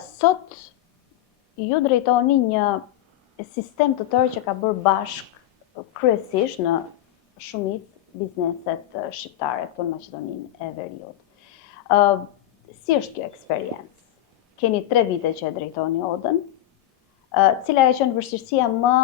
Sot ju drejtoni një sistem të tërë që ka bërë bashk kryesisht në shumicë bizneset shqiptare këtu në Maqedoninë e Veriut. Si është kjo eksperiencë? Keni 3 vite që e drejtoni Odën, cila ka qenë vështirësia më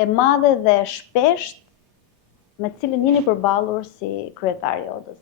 e madhe dhe shpesht me cilën jeni përballur si kryetari i Odës?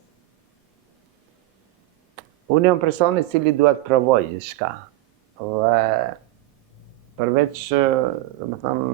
Unë jam person i cili duhet të provoj gjithçka. Dhe përveç, domethënë,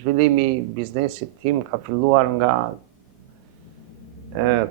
zhvillimi i biznesit tim ka filluar nga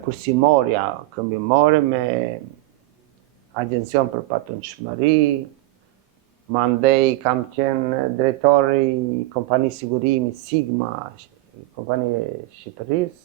kursimorja këmbimore me Agjencion për Patundshmëri, mandej kam qenë drejtori i kompani sigurimi Sigma, kompani e Shqipërisë,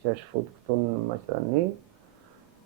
që është futur këtu në Maqedoni.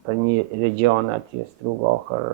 për një region atje Strug Ohër,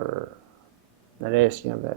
në Resnjë dhe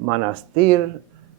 Manastir.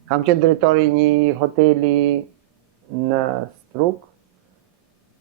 Kam qenë drejtori një hoteli në Strug,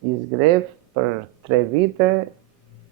Izgrev, për 3 vite,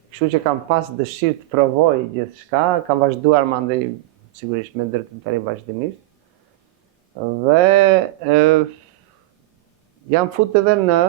kështu që kam pas dëshirë të provoj gjithçka, kam vazhduar mandej sigurisht me ndërtimtari vazhdimisht. Dhe jam futur edhe në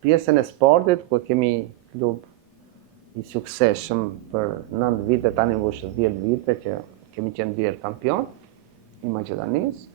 pjesën e sportit, ku kemi klub i suksesshëm për 9 vite, tani mbush 10 vite që kemi qenë 2 herë kampion i Maqedonisë.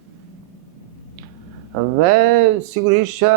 Dhe sigurisht që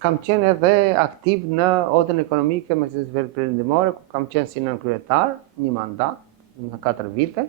kam qenë edhe aktiv në odën ekonomike me Zëvendësve Perëndimore, ku kam qenë si nënkryetar një mandat në 4 vite.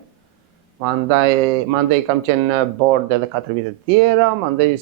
Mandej kam qenë në bord edhe 4 vite të tjera, mandej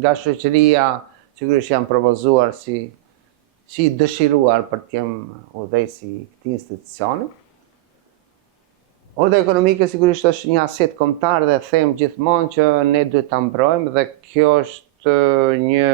nga shoqëria sigurisht jam propozuar si dëshiruar për të jem udhëheqësi i këtij institucioni. Oda ekonomike sigurisht është një aset kombëtar dhe them gjithmonë që ne duhet ta mbrojmë dhe kjo është një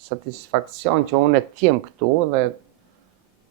satisfakcion që unë të jem këtu dhe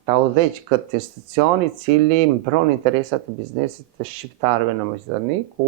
ta udhëheq këtë institucion i cili mbron interesat e biznesit të shqiptarëve në Maqedoni, ku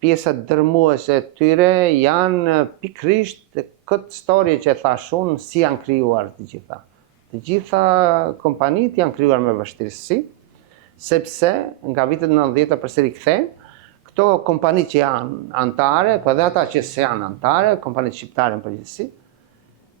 pjesat dërmuese të tyre janë pikërisht këtë storie që thash unë, si janë krijuar të gjitha. Të gjitha kompanitë janë krijuar me vështirësi, sepse nga vitet 90 përsëri kthehen, këto kompani që janë anëtare, po edhe ata që s'janë anëtare, kompanitë shqiptare në përgjithësi,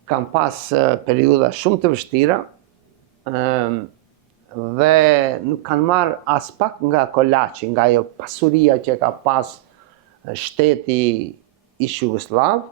kanë pas periudha shumë të vështira dhe nuk kanë marrë as pak nga kolaçi, nga ajo pasuria që ka pas shteti ish Jugosllav,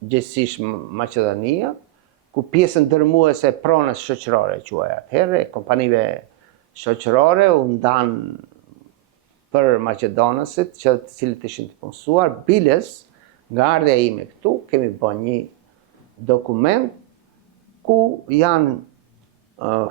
gjithsesi Maqedonia, ku pjesën dërmuese pronës shoqërore quaj atëherë, kompanive shoqërore u ndan për maqedonësit, të cilët ishin të punësuar. Biles, nga ardha ime këtu, kemi bën një dokument ku janë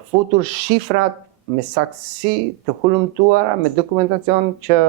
futur shifrat me saktësi të hulumtuara, me dokumentacion që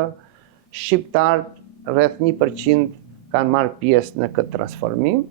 shqiptarët rreth 1% kanë marrë pjesë në këtë transformim,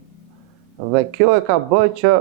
dhe kjo e ka bërë që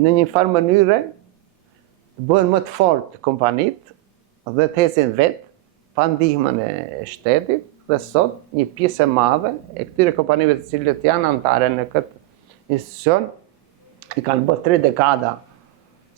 në një farë mënyre të bëhen më të fortë kompanitë dhe të ecin vetë pa ndihmën e shtetit, dhe sot një pjesë e madhe e këtyre kompanive të cilët janë anëtare në këtë institucion i kanë bërë 3 dekada,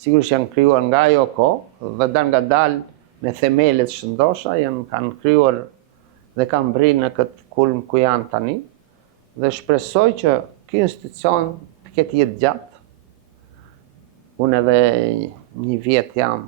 sigurisht janë krijuar nga ajo kohë dhe dal nga dal me themelet shëndosha kanë krijuar dhe kanë mbri në këtë kulm ku janë tani, dhe shpresoj që ky institucion të ketë jetë gjatë. Unë edhe 1 vjet jam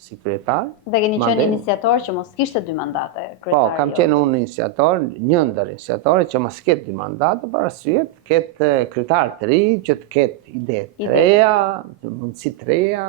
si kryetar. Dhe keni qenë iniciator që mos kishte 2 mandate kryetari. Po, kam qenë unë iniciator, një ndër iniciatorët që mos ketë 2 mandate, për arsye të ketë kryetar të ri, që të ketë ide të reja, mundësi të reja,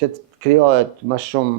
që të krijohet më shumë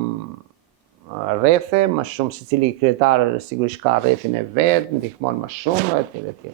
rrethe, më shumë secili kryetar sigurisht ka rrethin e vet, ndihmon më shumë etj.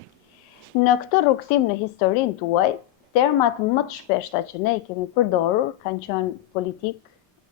Në këtë rrugësim në historinë tuaj, termat më të shpeshta që ne i kemi përdorur kanë qenë politik,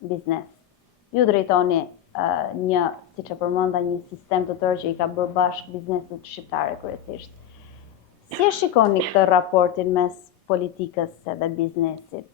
biznes. Ju drejtoni siç e përmenda, një sistem të tërë që i ka bërë bashkë bizneset shqiptare kryesisht. Si e shikoni këtë raportin mes politikës edhe biznesit?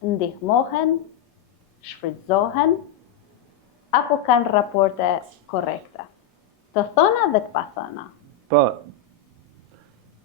Ndihmohen, shfrytëzohen, apo kanë raporte korrekte? Të thëna dhe të pathëna. Po,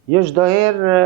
jo çdo herë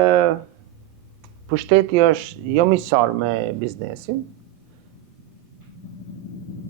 pushteti është jo miqësor me biznesin.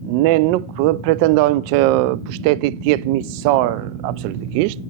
Ne nuk pretendojmë që pushteti të jetë miqësor absolutikisht.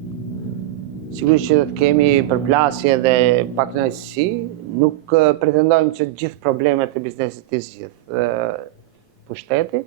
Sigurisht që të kemi përplasje dhe pakënaqësi, nuk pretendojmë që gjithë problemet e biznesit të zgjidh pushteti,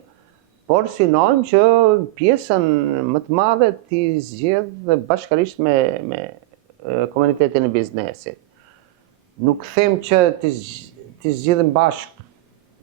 por synojmë që pjesën më të madhe t'i zgjedh bashkërisht me komunitetin e biznesit. Nuk them që t'i zgjidhin bashkë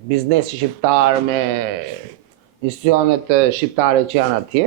biznesi shqiptar me institucionet shqiptare që janë atje,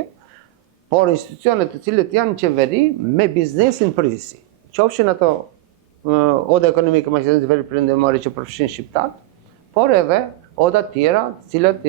por institucionet të cilët janë në qeveri me biznesin përgjithësi. Qofshin ato oda ekonomike Maqedonisë Perëndimore që përfshin shqiptar, por edhe oda tjera të cilët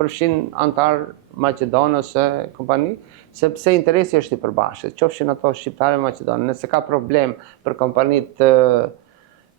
përfshin antar Maqedonë ose kompani, sepse interesi është i përbashkët, qofshin ato shqiptare Maqedonë. Nëse ka problem për kompanitë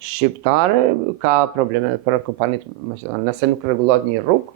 shqiptare ka probleme për kompanitë, nëse nuk rregullohet një rrugë,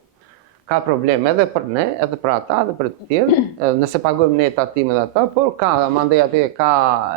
ka probleme edhe për ne, edhe për ata, edhe për të tjerë, nëse pagojmë ne tatimet dhe ata, por ka, mandej atje ka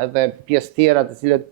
edhe pjesë tjera të cilët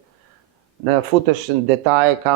në futesh në detaj, ka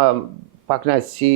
pak kënaqësi,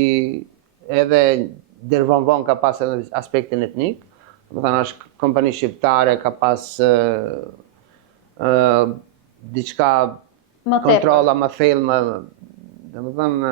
edhe deri vonë ka pas edhe aspektin etnik. Do të thënë është kompani shqiptare, ka pas diçka kontrolla më thellë, domethënë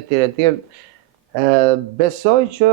etj etj. Besoj që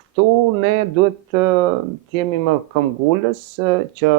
këtu ne duhet të jemi më këmbgulës që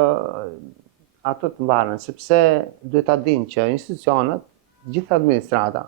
ato të mbaren, sepse duhet ta dinë që institucionet, gjithë administrata,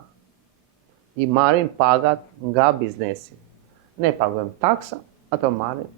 i marrin pagat nga biznesi. Ne pagojmë taksa, ato marrin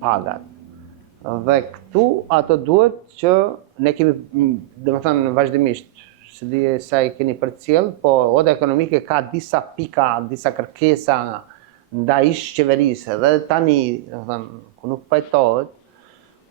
pagat. Dhe këtu ato duhet që ne kemi, domethënë vazhdimisht, se di sa i keni përcjell, po oda ekonomike ka disa pika, disa kërkesa ndaj qeverisë, dhe tani, domethënë, ku nuk pajtohet,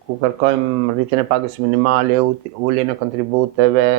ku kërkojmë rritjen e pagës minimale, uljen e kontributeve,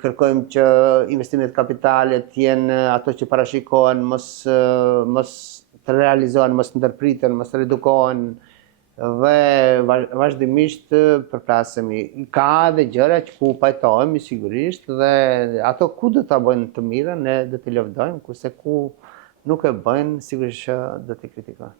kërkojmë që investimet kapitale të jenë ato që parashikohen, mos të realizohen, mos të ndërpriten, mos të redukohen, dhe vazhdimisht përplasemi. Ka edhe gjëra që ku pajtohemi sigurisht, dhe ato ku do ta bëjnë të mirën, ne do t'i lëvdojmë, kurse ku nuk e bëjnë, sigurisht që do t'i kritikojmë.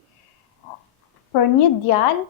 Për një djalë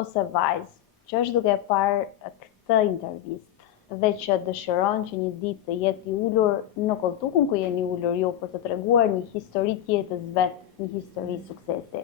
ose vajzë që është duke parë këtë intervistë dhe që dëshiron që një ditë të jetë i ulur në kolltukun ku jeni ulur ju për të treguar një histori të jetës vet, një histori suksesi,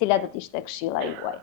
cila do të ishte këshilla juaj?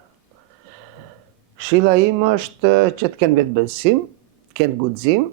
Këshilla ime është që të kenë vetbesim, të kenë guxim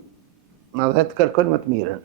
dhe të kërkojnë më të mirën.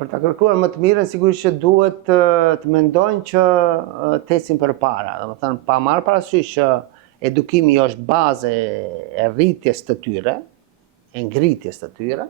Për ta kërkuar më të mirën, sigurisht që duhet të mendojnë që të ecin përpara. Domethënë, pa marrë parasysh që edukimi është bazë e rritjes të tyre, e ngritjes të tyre,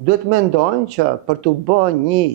duhet mendojnë që për të bërë një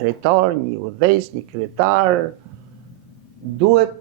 drejtor, një udhëheqës, një kryetar, duhet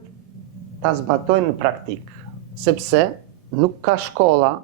ta zbatojnë në praktik, sepse nuk ka shkolla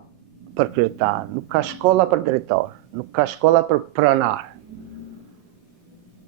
për kryetar, nuk ka shkolla për drejtor, nuk ka shkolla për pronar.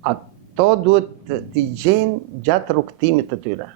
Ato duhet t'i gjenë gjatë rrugtimit të tyre.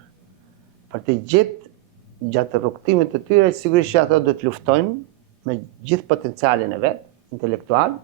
Për t'i gjetë gjatë rrugtimit të tyre, sigurisht që ato duhet luftojnë me gjithë potencialin e vet, intelektual.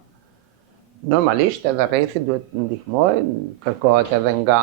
Normalisht edhe rrethi duhet ndihmojë, kërkohet edhe nga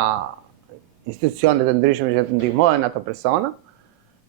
institucionet e ndryshme që të ndihmojnë ato persona,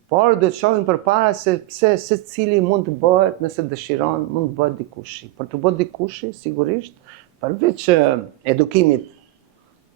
por duhet shohin përpara sepse secili mund të bëhet, nëse dëshiron, mund të bëhet dikushi. Për të bërë dikushi, sigurisht, përveç edukimit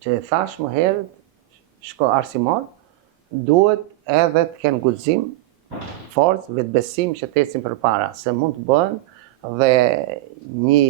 që e thash më herët, arsimor, duhet edhe të kenë guxim, forcë, vetbesim që të ecin përpara, se mund të bëhen dhe një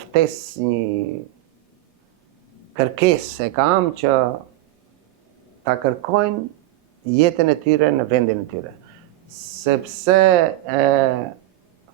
ftesë, një kërkesë e kam që ta kërkojnë jetën e tyre në vendin e tyre. Sepse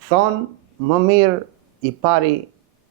thonë më mirë i pari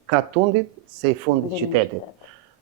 ka tundit se i fundit qytetit.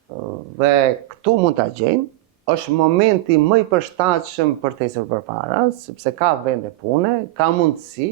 Dhe këtu mund ta gjejnë, është momenti më i përshtatshëm për të ecur përpara, sepse ka vende pune, ka mundësi,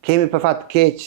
kemi për fat keq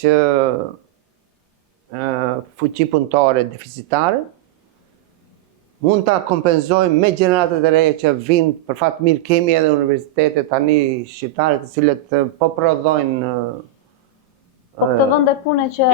fuqi punëtore deficitare, mund ta kompenzojmë me gjeneratat e reja që vinë, për fat mirë kemi edhe universitete tani shqiptare të cilët po prodhojnë. Po këto vende pune që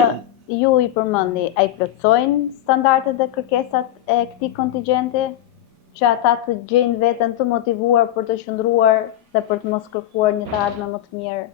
ju i përmendi, ai plotësojnë standardet dhe kërkesat e këtij kontingjenti, që ata të gjejnë veten të motivuar për të qëndruar dhe për të mos kërkuar një të ardhme më të mirë,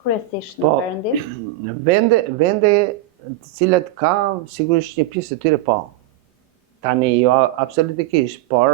kryesisht në Perëndim? Vende të cilat ka sigurisht një pjesë të tyre po. Tani jo absolutikisht, por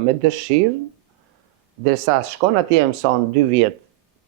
me dëshirë, derisa shkon atje e mëson 2 vjet,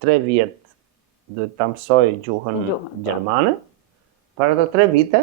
3 vjet, duhet ta mësoj gjuhën gjermane, për ato 3 vite,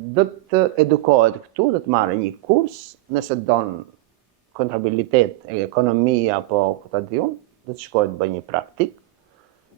do të edukohet këtu, do të marrë një kurs, nëse don kontabilitet, ekonomi apo këta diun, do të shkojë të bëjë një praktik.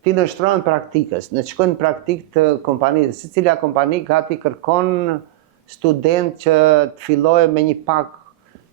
Ti nështrohen praktikës, në të shkojnë praktik të kompanisë, secila kompani gati kërkon student që të fillojë me një pak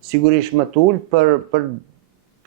sigurisht më të ulët për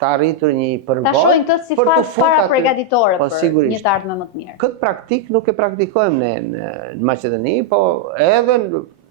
të arritur një Ta përvojë. shohin këtë si për të fazë futur para aty. përgatitore Po, për sigurisht. një të ardhme më të mirë. Këtë praktik nuk e praktikojmë ne në Maqedoni, po edhe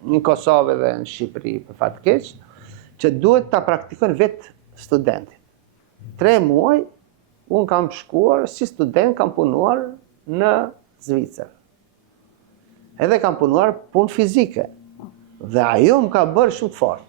në Kosovë dhe në Shqipëri, për fat keq, që duhet ta praktikojnë vetë studentit. 3 muaj, unë kam shkuar, si student kam punuar në Zvicër. Edhe kam punuar punë fizike. Dhe ajo më ka bërë shumë të fortë.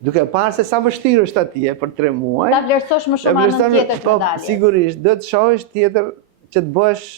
Duke parë se sa vështirë është atje për 3 muaj. Ta vlerësosh më shumë anën tjetër të medaljes. Sigurisht, do të shohësh tjetër që të bësh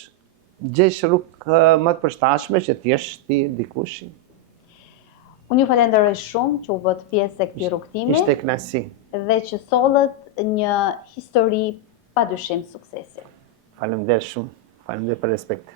gjesh rrugë më të përshtatshme që të jesh ti dikush. Unë ju falenderoj shumë që u bët pjesë e këtij rrugtimi Ishte kënaqësi. dhe që sollët një histori padyshim suksesi. Faleminderit shumë. Faleminderit për respekt.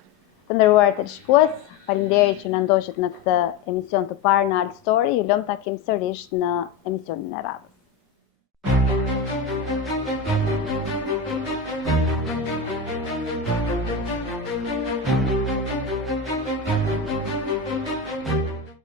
Të nderuar teleshikues, faleminderit që na ndoqët në këtë emision të parë në Alt Story. Ju lëm takim sërish në emisionin e radhës.